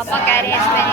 پاپا کہہ رہے ہیں اس میں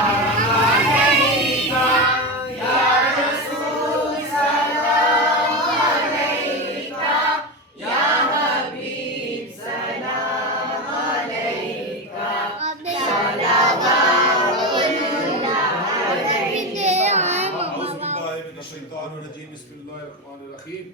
بسم اللہ الرحمن الرحیم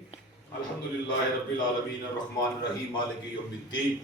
الحمدللہ رب العالمین الرحمن الرحیم مالک یوم الدین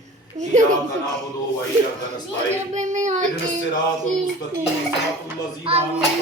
ایاک نعبد و ایاک نستعین اهدنا الصراط المستقیم صراط الذین انعمت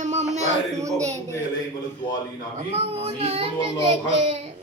علیہم غیر المغضوب علیہم ولا الضالین آمین قل واللہ احد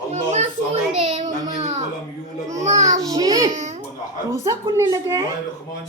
اللہ الصمد لم یلد ولم یولد ولم یکن له احد روزہ کھلنے لگا ہے.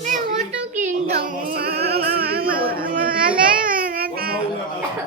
میں وہ تو اللہم صل علی مولانا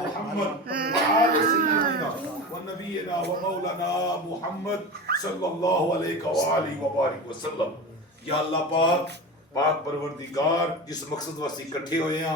محمد وعلى سيدنا ونبينا ومولانا محمد صلی اللہ علیہ وآلہ وبارک وسلم. یا اللہ پاک پاک پروردگار جس مقصد واسطے اکٹھے ہوئے ہیں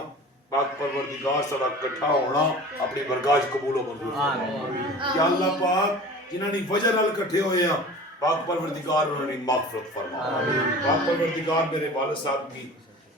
پاک پروردگار سارا اکٹھا ہونا اپنی برگاہ قبول و منظور فرما. یا اللہ پاک جنہاں نے وجہ نال اکٹھے ہوئے ہیں پاک پروردگار انہوں نے مغفرت فرما. پاک پروردگار میرے والد صاحب کی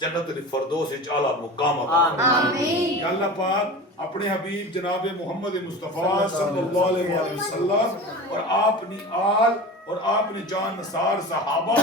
جنت الفردوس اعلیٰ مقام عطا فرما. یا اللہ پاک اپنے حبیب جناب محمد مصطفیٰ صلی اللہ علیہ وسلم اور آپ نے آل اور آپ نے جان نثار صحابہ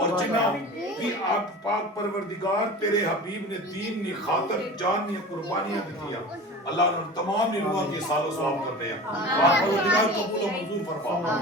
اور جنہ بھی آپ پاک پروردگار تیرے حبیب نے دین نے خاطر جان نے قربانیاں دیا اللہ نے تمام نروان کے سال و ثواب کرنے ہیں. پاک پروردگار قبول و منظور فرما.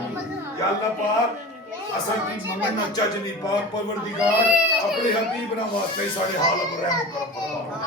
یا اللہ پاک اصل کی منگنا چاچنی پاک پروردگار اپنے حبیب نہ واسطے سارے حال پر رحم کرم فرما.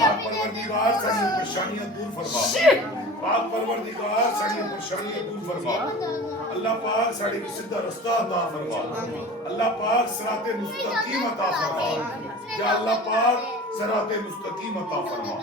پاک پروردگار ساری پریشانیاں دور فرما. پاک پروردگار ساری پریشانیاں دور فرما. اللہ پاک ساری کی سیدھا رستہ عطا فرما. اللہ پاک صراط مستقیم عطا فرما. یا اللہ پاک صراط مستقیم عطا فرما.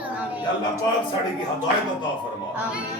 یا اللہ پاک ساری کی ہدایت عطا فرما.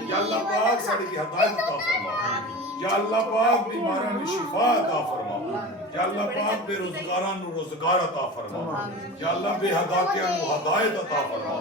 یا اللہ پاک ساری کی ہدایت عطا فرما. یا اللہ پاک بیماران میں شفا عطا فرما. یا اللہ پاک بے روزگاران نو روزگار عطا فرما. یا اللہ بے ہدایتیان نو ہدایت عطا فرما.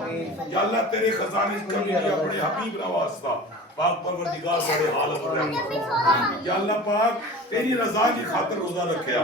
یا اللہ تیرے خزانے کمی بھی اپنے حبیب نہ واسطہ پاک پروردگار سارے حالت رحم فرما. یا اللہ پاک تیری رضا کی خاطر روزہ رکھیا.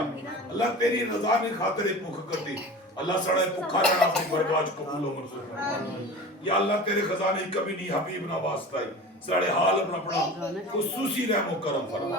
اللہ تیری رضا کی خاطر ایک بھوک کر دی. اللہ سڑے بھوکا رہنا اپنی برگاہ قبول و منظور فرما. یا اللہ تیرے خزانے کبھی نہیں حبیب نہ واسطہ سارے حال پر اپنا خصوصی رحم و کرم فرما.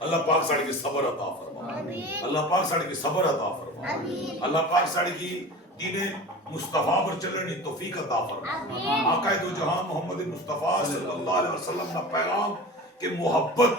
اللہ پاک ساڑے کی صبر عطا فرما. اللہ پاک ساڑے کی صبر عطا فرما. اللہ پاک ساڑے کی دین مصطفیٰ پر چلنے توفیق عطا فرما. آقا دو جہاں محمد مصطفیٰ صلی اللہ علیہ وسلم نہ پیغام کہ محبت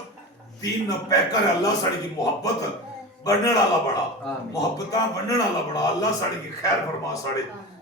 دین نہ پہ کر اللہ ساڑے کی محبت بڑھنے والا بڑا محبتاں بڑھنے والا بڑا. اللہ ساڑے کی خیر فرما.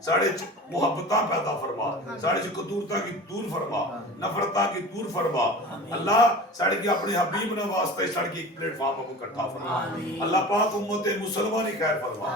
ساڑے محبتاں پیدا فرما. ساڑے قدورتاں کی دور فرما. نفرتاں کی دور فرما. اللہ ساڑے کی اپنے حبیب نہ واسطے ساڑے کی ایک پلیٹ فارم کو اکٹھا فرما. اللہ پاک امت مسلمانی خیر فرما.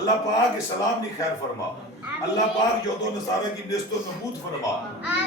اللہ پاک اسلام نی خیر فرما. اللہ پاک یہود و نصارہ کی نیست و نبوت فرما.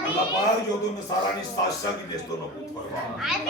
اللہ پاک یہود و نصارہ نی سازشہ کی نیست و نبوت فرما.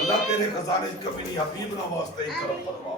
اللہ تیرے خزانے کبھی نہیں حبیب نہ واسطے کرم فرما.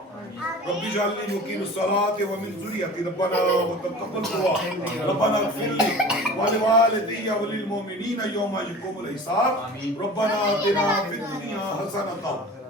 ربی جعلنی مقیم الصلاۃ ومن ذریتی ربنا وتقبل دعاء ربنا اغفر لي ولوالدي وللمؤمنين يوم يقوم الحساب ربنا آتنا في الدنيا حسنة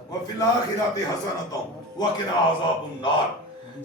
وفي الآخرة حسنة وقنا عذاب النار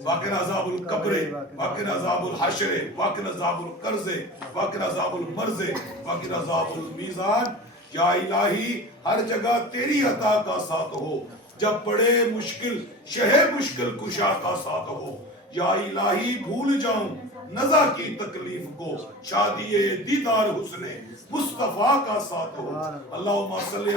وقنا عذاب القبر وقنا عذاب الحشر وقنا عذاب القرض وقنا عذاب المرض وقنا عذاب المیزان. یا الہی ہر جگہ تیری عطا کا ساتھ ہو جب بڑے مشکل شہ مشکل کشا کا ساتھ ہو. یا الہی بھول جاؤں نزا کی تکلیف کو شادی دیدار حسن مصطفیٰ کا ساتھ ہو. اللہم صلی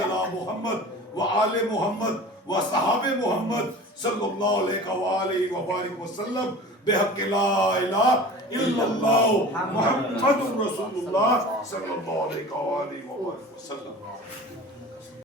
علی محمد و آل محمد و صحاب محمد صلی اللہ علیہ وآلہ وبارک وسلم بحق لا الہ الا اللہ محمد رسول اللہ صلی اللہ علیہ وآلہ وبارک وسلم.